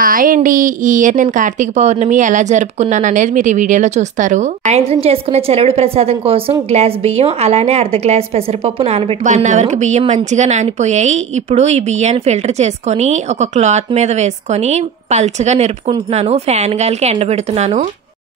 Hi అండి. ఈ year నేను కార్తీక పౌర్ణమి ఎలా జరుపుకున్నాను అనేది మీరు ఈ వీడియోలో చూస్తారు. సాయంత్రం చేసుకునే చెరువుడి ప్రసాదం కోసం గ్లాస్ బియ్యం అలానే అర్ధ గ్లాస్ పెసరపప్పు నానబెట్టుకున్నాను. 1 అవర్కి బియ్యం మంచిగా నానిపోయాయి. ఇప్పుడు ఈ బియ్యాన్ని ఫిల్టర్ చేసుకొని ఒక క్లాత్ మీద వేసుకొని పల్చగా నిరుపుకుంటున్నాను. ఫ్యాన్ గాలికి ఎండబెడుతున్నాను.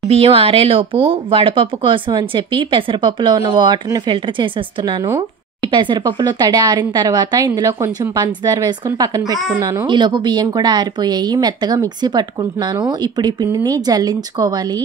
బియ్యం ఆరేలోపు వడపప్పు కోసం అని చెప్పి పెసరపప్పులో ఉన్న వాటర్ని ఫిల్టర్ చేసేస్తున్నాను. ఈ పెసరపప్పులో తడి ఆరిన తర్వాత ఇందులో కొంచెం పంచదార వేసుకుని పక్కన పెట్టుకున్నాను. ఈ లోపు బియ్యం కూడా ఆరిపోయాయి. మెత్తగా మిక్సీ పట్టుకుంటున్నాను. ఇప్పుడు ఈ పిండిని జల్లించుకోవాలి.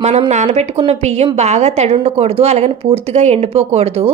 మనం నానబెట్టుకున్న బియ్యం బాగా తడి ఉండకూడదు, అలాగని పూర్తిగా ఎండిపోకూడదు.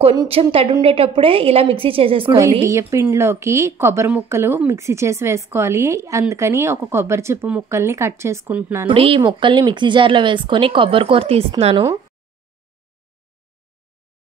కొంచెం తడి ఉండేటప్పుడే ఇలా మిక్సీ చేసేసుకోవాలి. బియ్య పిండిలోకి కొబ్బరి ముక్కలు మిక్సీ చేసి వేసుకోవాలి. అందుకని ఒక కొబ్బరి చిప్ప ముక్కల్ని కట్ చేసుకుంటున్నాను. ఇప్పుడు ఈ ముక్కల్ని మిక్సీ జార్లో వేసుకొని కొబ్బరి కూర తీస్తున్నాను.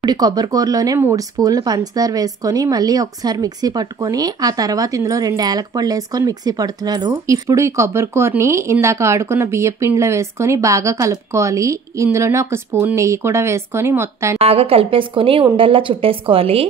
ఇప్పుడు కొబ్బరి కూరలోనే 3 స్పూన్లు పంచదార వేసుకొని మళ్ళీ ఒకసారి మిక్సీ పట్టుకొని ఆ తర్వాత ఇందులో 2 యాలక పళ్ళు వేసుకొని మిక్సీ పడుతున్నాను. ఇప్పుడు ఈ కొబ్బరి కూరని ఇందాక ఆడుకున్న బియ్య పిండిలో వేసుకొని బాగా కలుపుకోవాలి. ఇందులోనే 1 స్పూన్ నెయ్యి కూడా వేసుకొని మొత్తాన్ని బాగా కలిపేసుకొని ఉండల్లా చుట్టేసుకోవాలి.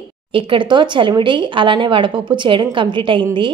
ఇక్కడితో చలిమిడి అలానే వడపప్పు చేయడం కంప్లీట్ అయింది.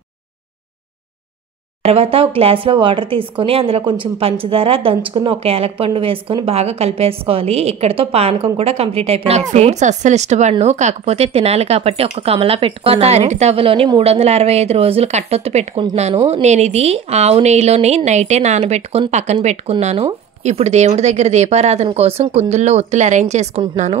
తర్వాత ఒక గ్లాస్లో వాటర్ తీసుకొని అందులో కొంచెం పంచదార దంచుకున్న 1 యాలక పండు వేసుకొని బాగా కలిపేసుకోవాలి. ఇక్కడతో పానకం కూడా కంప్లీట్ అయిపోయింది. ఫ్రూట్స్ అస్సలు ఇష్టపడను, కాకపోతే తినాలి కాబట్టి ఒక కమలా పెట్టుకున్నాను. అరటి తవ్వలోని 365 రోజులు కట్టొత్తు పెట్టుకుంటున్నాను. నేను ఇది ఆవు నెయ్యిలోని నైటే నానబెట్టుకుని పక్కన పెట్టుకున్నాను. ఇప్పుడు దేవుడి దగ్గర దీపారాధన కోసం కుందుల్లో ఒత్తులు అరేంజ్ చేసుకుంటున్నాను.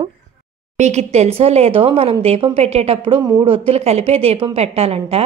మీకు ఇది తెలుసో లేదో, మనం దీపం పెట్టేటప్పుడు 3 ఒత్తులు కలిపే దీపం పెట్టాలంట.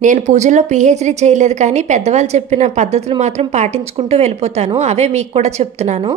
నేను పూజల్లో పిహెచ్డి చేయలేదు, కానీ పెద్దవాళ్ళు చెప్పిన పద్ధతులు మాత్రం పాటించుకుంటూ వెళ్ళిపోతాను. అవే మీకు కూడా చెప్తున్నాను.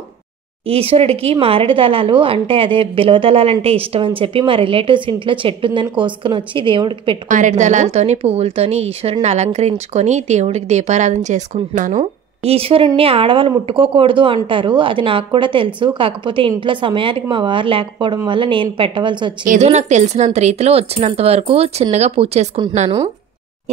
ఈశ్వరుడికి మారేడు దళాలు అంటే అదే బిలవ దళాలు అంటే ఇష్టం అని చెప్పి మా రిలేటివ్స్ ఇంట్లో చెట్టు ఉందని కోసుకుని వచ్చి దేవుడికి పెట్టుకుని మారేడు దళాలతోని పువ్వులతోని ఈశ్వరుని అలంకరించుకొని దేవుడికి దీపారాధన చేసుకుంటున్నాను. ఈశ్వరుణ్ణి ఆడవాళ్ళు ముట్టుకోకూడదు అంటారు, అది నాకు కూడా తెలుసు. కాకపోతే ఇంట్లో సమయానికి మా వారు లేకపోవడం వల్ల నేను పెట్టవలసి వచ్చింది. ఏదో నాకు తెలిసినంత రీతిలో వచ్చినంత వరకు చిన్నగా పూజ చేసుకుంటున్నాను.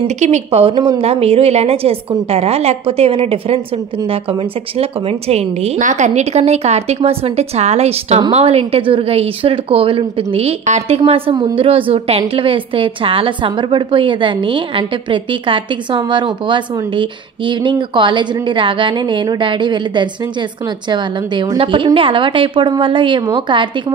ఇందుకీ మీకు పౌర్ణమి ఉందా? మీరు ఇలానే చేసుకుంటారా, లేకపోతే ఏమైనా డిఫరెన్స్ ఉంటుందా? కామెంట్ సెక్షన్ లో కామెంట్ చేయండి. నాకు అన్నిటికన్నా ఈ కార్తీక మాసం అంటే చాలా ఇష్టం. అమ్మ వాళ్ళ ఇంటి ఎదురుగా ఈశ్వరుడి కోవెలు ఉంటుంది. కార్తీక మాసం ముందు రోజు టెంట్లు వేస్తే చాలా సంబరపడిపోయేదాన్ని. అంటే ప్రతి కార్తీక సోమవారం ఉపవాసం ఉండి ఈవినింగ్ కాలేజ్ నుండి రాగానే నేను డాడీ వెళ్లి దర్శనం చేసుకుని వచ్చేవాళ్ళం దేవుడికి. అప్పటి నుండి అలవాటు అయిపోవడం వల్ల ఏమో కార్తీక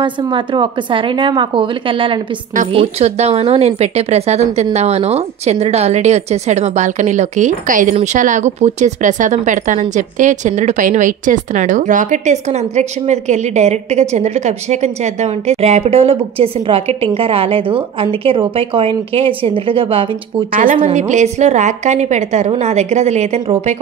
మాసం మాత్రం ఒక్కసారైనా మా కోవెలకి వెళ్ళాలనిపిస్తుంది. పూజ చూద్దామనో నేను పెట్టే ప్రసాదం తిందామనో చంద్రుడు ఆల్రెడీ వచ్చేసాడు మా బాల్కనీలోకి. ఒక 5 నిమిషాలు ఆగు, పూజ చేసి ప్రసాదం పెడతానని చెప్తే చంద్రుడు పైన వెయిట్ చేస్తున్నాడు. రాకెట్ వేసుకుని అంతరిక్షం మీదకి వెళ్లి డైరెక్ట్ గా చంద్రుడికి అభిషేకం చేద్దామంటే ర్యాపిడోలో బుక్ చేసిన రాకెట్ ఇంకా రాలేదు. అందుకే రూపాయి కాయిన్ కే చంద్రుడిగా భావించి పూజ. చాలా మంది ప్లేస్ లో రాక్ కానీ పెడతారు, నా దగ్గర అది లేదని రూపాయి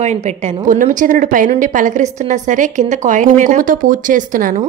కాయిన్ పెట్టాను. పున్నమి చంద్రుడు పైనుండి పలకరిస్తున్నా సరే కింద కాయిన్ మీదతో పూజ చేస్తున్నాను.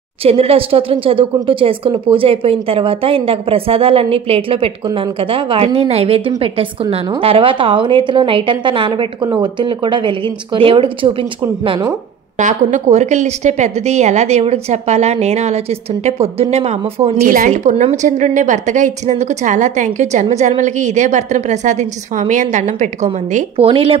చంద్రుడు అష్టోత్తరం చదువుకుంటూ చేసుకున్న పూజ అయిపోయిన తర్వాత ఇందాక ప్రసాదాలన్నీ ప్లేట్ లో పెట్టుకున్నాను కదా, వాటిని నైవేద్యం పెట్టేసుకున్నాను. తర్వాత ఆవు నేతిలో నైట్ అంతా నానబెట్టుకున్న ఒత్తుల్ని కూడా వెలిగించుకొని దేవుడికి చూపించుకుంటున్నాను. నాకున్న కోరికల లిస్టే పెద్దది, ఎలా దేవుడికి చెప్పాలా నేను ఆలోచిస్తుంటే పొద్దున్నే మా అమ్మ ఫోన్ చేసి, ఇలాంటి పున్నమ చంద్రుడినే భర్తగా ఇచ్చినందుకు చాలా థ్యాంక్ యూ, జన్మ జన్మలకి ఇదే భర్తను ప్రసాదించి స్వామి అని దండం పెట్టుకోమంది. పోనీలే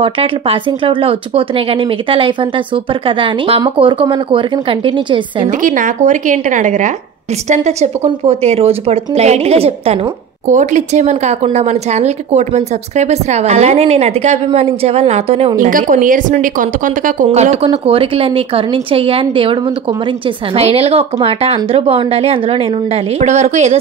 పోట్లాట్లు పాసింగ్ క్లౌడ్ లో వచ్చిపోతున్నాయి కానీ మిగతా లైఫ్ అంతా సూపర్ కదా అని మా అమ్మ కోరుకోమన్న కోరికను కంటిన్యూ చేస్తాను. ఇందుకీ నా కోరిక ఏంటని అడగరా? లిస్ట్ అంతా చెప్పుకుని పోతే రోజు పడుతుంది. లైట్ గా చెప్తాను. కోట్లు ఇచ్చేయమని కాకుండా మన ఛానల్ కి 1,00,000 మంది సబ్స్క్రైబర్స్ రావాలి. అలానే నేను అతిగా అభిమానించే వాళ్ళు నాతోనే ఉండాలి. ఇంకా కొన్ని ఇయర్స్ నుండి కొంతగా కొంగలుకున్న కోరికలన్నీ కరుణించయ్యా అని దేవుడి ముందు కుమ్మరించేశాను. ఫైనల్ గా ఒక్క మాట, అందరూ బాగుండాలి, అందులో నేను ఉండాలి. ఇప్పటి వరకు ఏదో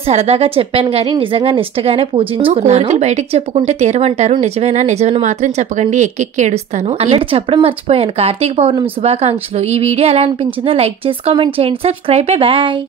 సరదాగా చెప్పాను గానీ నిజంగా నిష్టగానే పూజించుకున్నాను. కోరికలు బయటికి చెప్పుకుంటే తీరవంటారు, నిజమేనా? నిజమని మాత్రం చెప్పకండి, ఎక్కెక్కి ఏడుస్తాను. అన్నట్టు చెప్పడం మర్చిపోయాను. కార్తీక పౌర్ణమి శుభాకాంక్షలు. ఈ వీడియో ఎలా అనిపించిందో లైక్ చేసి కామెంట్ చేయండి. సబ్స్క్రైబ్. బాయ్.